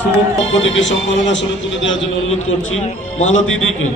শুভম পক্ষ থেকে সম্মাননা স্বরূপ তুলে দেওয়ার জন্য অনুরোধ করছি মালতী দিকে।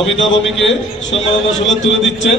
অমিতাভ ভূমিকে সম্মাননা স্বরূপ তুলে দিচ্ছেন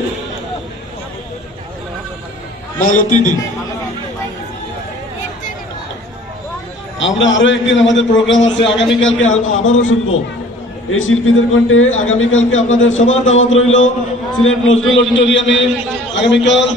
মালতী দি। আমরা আরো একদিন আমাদের প্রোগ্রাম আছে আগামীকালকে, আবারও শুনবো এই শিল্পীদের কণ্ঠে। আগামীকালকে আপনাদের সবার দাওয়াত রইল সিলেট নজরুল অডিটোরিয়ামে। আগামীকাল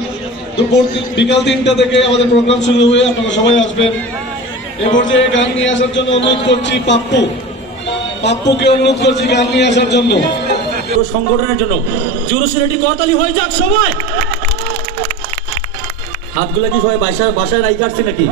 বিকাল 3টা থেকে আমাদের প্রোগ্রাম শুরু হয়ে আপনারা সবাই আসবেন। এ পর্যায়ে গান নিয়ে আসার জন্য অনুরোধ করছি পাপ্পুকে অনুরোধ করছি গান নিয়ে আসার জন্য। সংগঠনের জন্য জোরসোরেটি করতালি হয়ে যাক সবাই। হাতগুলা কি সবাই বাসায় রাই কাটছে নাকি?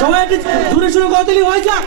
সবাই একটু জোরে সোরে করতালি হয়ে যাক।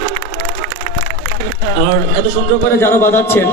আর এত সুন্দর করে যারা বাজাচ্ছেন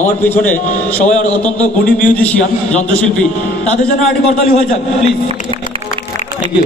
আমার পিছনে সবাই অত্যন্ত গুণী মিউজিশিয়ান, যন্ত্রশিল্পী, তাদের জন্য একটি করতালি হয়ে যাক প্লিজ। Thank you.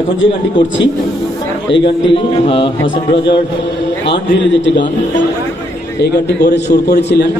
এখন যে গানটি করছি এই গানটি হাসান রাজার আনরিলিজ একটি গান। এই গানটি করে সুর করেছিলেন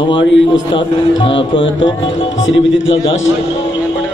আমারই উস্তাদ প্রয়াত শ্রী বিদিতলাল দাস।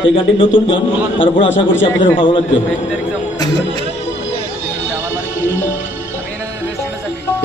এই গানটির নতুন গান, তারপর আশা করছি আপনাদের ভালো লাগবে।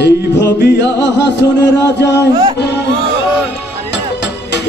এই ভাবিয়া হাসন রাজায়,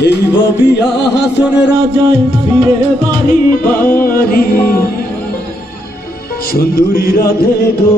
এই ভাবিয়া হাসন রাজায় ফিরে বাড়ি বাড়ি, সুন্দরী রাধে গো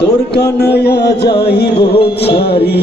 তোর কানায়া যাইব ছাড়ি।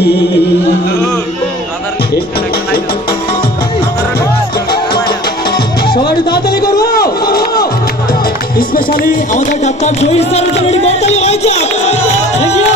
সবাই তাড়াতাড়ি করবো, স্পেশালি আমাদের ডাক্তার জহির স্যারের জন্য করতালি হয়ে যাক। Thank you.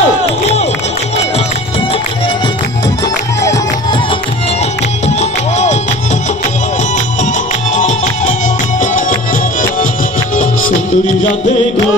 সুন্দরী রাধে গো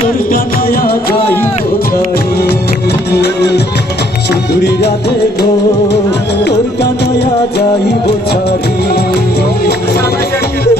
তোর কানায়া যাইব ছাড়ি, সুন্দরী রাধে গো তোর কানায়া যাইব ছাড়ি।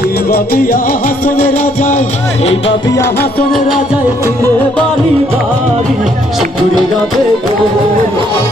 এই বাবিয়া হাসন রাজায়, এই বাবিয়া হাসন রাজায় ফিরে বাড়ি বাড়ি, সুন্দরী রাধে গো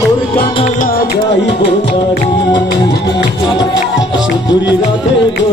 তোর কানায়া যাইব ছাড়ি, সুন্দরী রাধে গো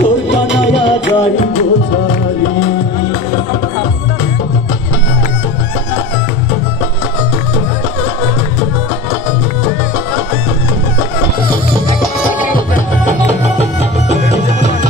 তোর কানায়া যাইব ছাড়ি।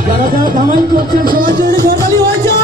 যারা যারা ধামাই করছেন সবাই জন্য করতালি হয়ে যাক।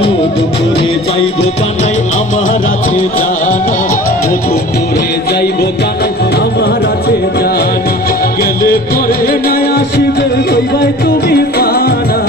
মধুপুরে যাইব কানাই আমার আছে জানা, মধুপুরে যাইব কানাই আমার আছে জানা, গেলে পরে নাই আসিবে কইবাই তুমি পানা,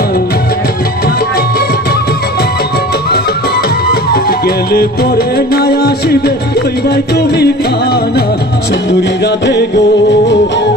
গেলে পরে নাই আসিবে কইবাই তুমি পানা, সুন্দরী রাধে গো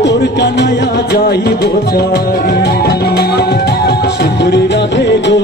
তোর কানায়া যাইব ছাড়ি, সুন্দরী রাধে গো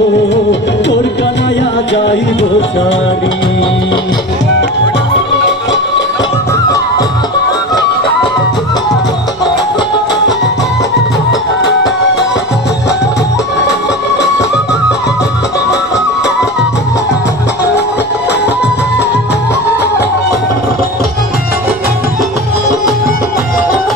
তোর কানায়া যাইব ছাড়ি।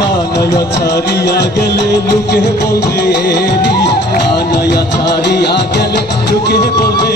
কানায়া ছাড়িয়া গেলে লোকে বলবে এরি, কানায়া ছাড়িয়া গেলে লোকে বলবে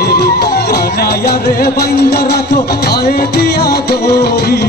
এরি, কানায়া রে বাইন্দা রাখো আয়ে দিয়া দড়ি,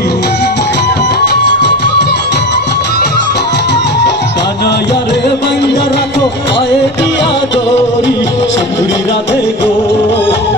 কানায়া রে বাইন্দা রাখো আয়ে দিয়া দড়ি, সুন্দরী রাধে গো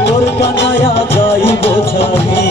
তোর কানায়া যাইব ছাড়ি,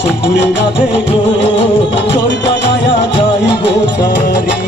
সুন্দরী রাধে গো তোর কানায়া যাইব ছাড়ি।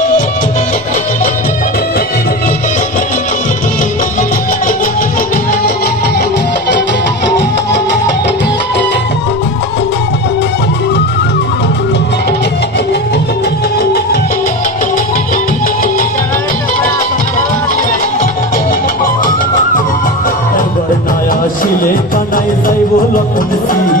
আসিলে কানাই যাইব লক্ষণ সিঁড়ি,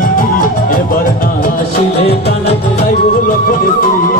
এবার না আসিলে কানাই যাইব লক্ষণ সিঁড়ি।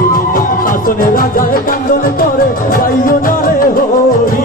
হাসনে রাজায় কান্দন করে যাইও না রে হরি,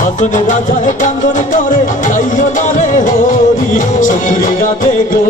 হাসনে রাজায় কান্দন করে যাইও না রে হরি। সখী রাধে গো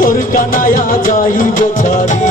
তোর কানায়া যাইব ছাড়ি,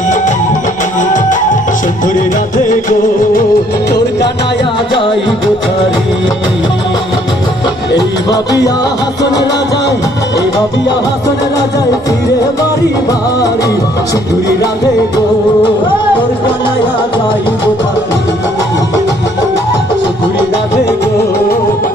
সুন্দরী রাধে গো তোর কানায়া যাইব ছাড়ি। এই ভাবিয়া হাসন রাজায়, এই ভাবিয়া হাসন রাজায় ফিরে বাড়ি বাড়ি। সুন্দরী রাধে গো তোর কানায়া যাইব ছাড়ি, সুন্দরী রাধে গো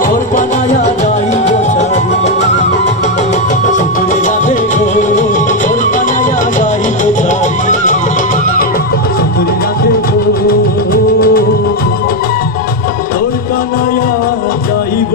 তোর কানায়া যাইব ছাড়ি, সুন্দরী রাধে গো তোর কানায়া যাইব ছাড়ি, সুন্দরী রাধে গো তোর কানায়া যাইব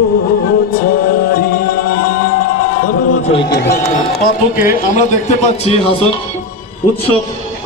ছাড়ি। পাপ্পুকে আমরা দেখতে পাচ্ছি হাসন উৎসব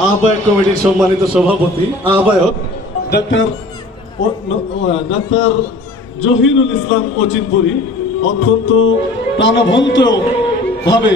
আহ্বায়ক কমিটির সম্মানিত সভাপতি আহ্বায়ক ডাক্তার জহিরুল ইসলাম অচিনপুরি অত্যন্ত প্রাণবন্ত ভাবে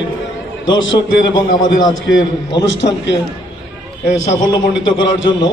দর্শকদের এবং আমাদের আজকের অনুষ্ঠানকে সাফল্যমণ্ডিত করার জন্য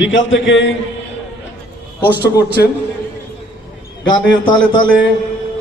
বিকাল থেকেই কষ্ট করছেন। গানের তালে তালে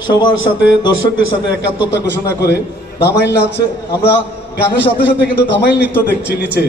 সবার সাথে দর্শকদের সাথে একাত্মতা ঘোষণা করে ধামাইল নাচে, আমরা গানের সাথে সাথে কিন্তু ধামাইল নৃত্য দেখছি নিচে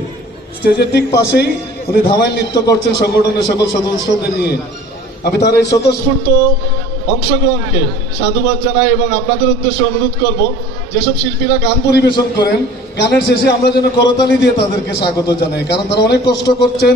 স্টেজের ঠিক পাশেই উনি ধামাইল নৃত্য করছেন সংগঠনের সকল সদস্যদের নিয়ে। আমি তার এই স্বতঃস্ফূর্ত অংশগ্রহণকে সাধুবাদ জানাই এবং আপনাদের উদ্দেশ্যে অনুরোধ করব যেসব শিল্পীরা গান পরিবেশন করেন গানের শেষে আমরা যেন করতালি দিয়ে তাদেরকে স্বাগত জানাই, কারণ তারা অনেক কষ্ট করছেন।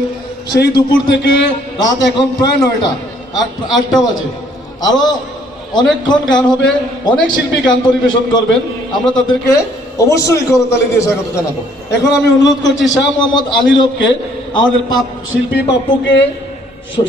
সেই দুপুর থেকে রাত এখন প্রায় 9টা 8টা বাজে, আরও অনেকক্ষণ গান হবে, অনেক শিল্পী গান পরিবেশন করবেন, আমরা তাদেরকে অবশ্যই করতালি দিয়ে স্বাগত জানাবো। এখন আমি অনুরোধ করছি শাহ মোহাম্মদ আলী রবকে আমাদের শিল্পী পাপ্পুকে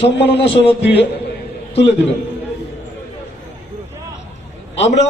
সম্মাননা সনদ দিয়ে তুলে দিবেন। আমরা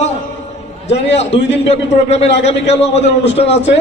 জানি 2 দিন ব্যাপী প্রোগ্রামের আগামীকালও আমাদের অনুষ্ঠান আছে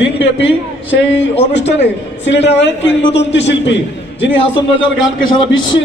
দিনব্যাপী। সেই অনুষ্ঠানে সিলেটের আরেক কিংবদন্তি শিল্পী যিনি হাসন রাজার গানকে সারা বিশ্বে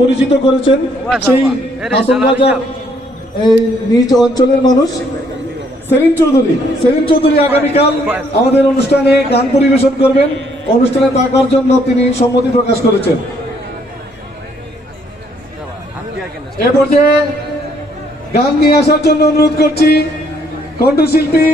পরিচিত করেছেন, সেই হাসন রাজা এই নিজ অঞ্চলের মানুষ সেলিম চৌধুরী আগামীকাল আমাদের অনুষ্ঠানে গান পরিবেশন করবেন। অনুষ্ঠানে থাকার জন্য তিনি সম্মতি প্রকাশ করেছেন। এ পর্যায়ে গান নিয়ে আসার জন্য অনুরোধ করছি কণ্ঠশিল্পী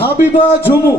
হাবিবা ঝুমু।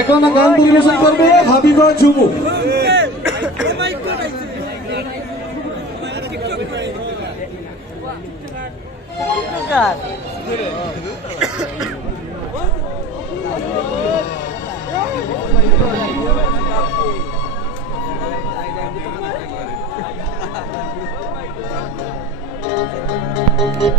এখন গান পরিবেশন করবে হাবিবা ঝুমু।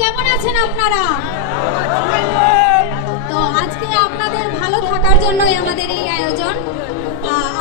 কেমন আছেন আপনারা? তো আজকে আপনাদের ভালো থাকার জন্যই আমাদের এই আয়োজন,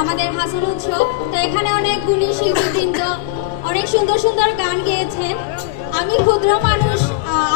আমাদের হাসন উৎসব। তো এখানে অনেক গুণী শিল্পীবৃন্দ অনেক সুন্দর সুন্দর গান গেয়েছেন। আমি ক্ষুদ্র মানুষ,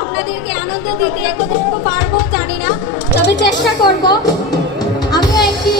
আপনাদেরকে আনন্দ দিতে কতটুকু পারবো জানি না, তবে চেষ্টা করব। আমিও একটি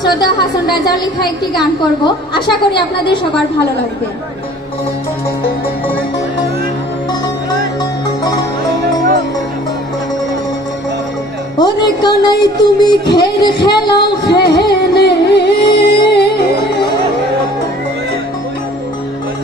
শ্রদ্ধা হাসন রাজার লেখা একটি গান করব, আশা করি আপনাদের সবার ভালো লাগবে। ওরে কানাই তুমি খের খেলাও খেলে,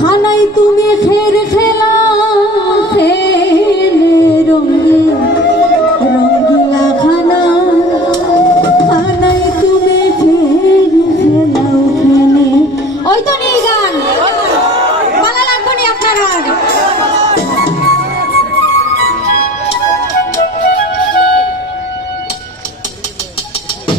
খানাই তুমি খের খেলাও খেলে, রঙ্গিলা খানা খানাই তুমি খের খেলাও খেলে। ওই তো নেই গান, ভালো লাগবে না আপনার আর।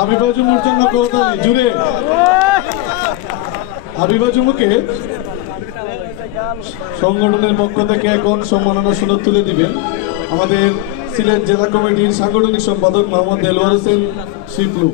হাবিবা জুমুর জন্য করতালি জুড়ে। হাবিবা জুমুকে সংগঠনের পক্ষ থেকে এখন সম্মাননা সনদ তুলে দিবেন আমাদের সিলেট জেলা কমিটির সাংগঠনিক সম্পাদক মোহাম্মদ দেলোয়ার হোসেন শিবলু।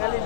খালি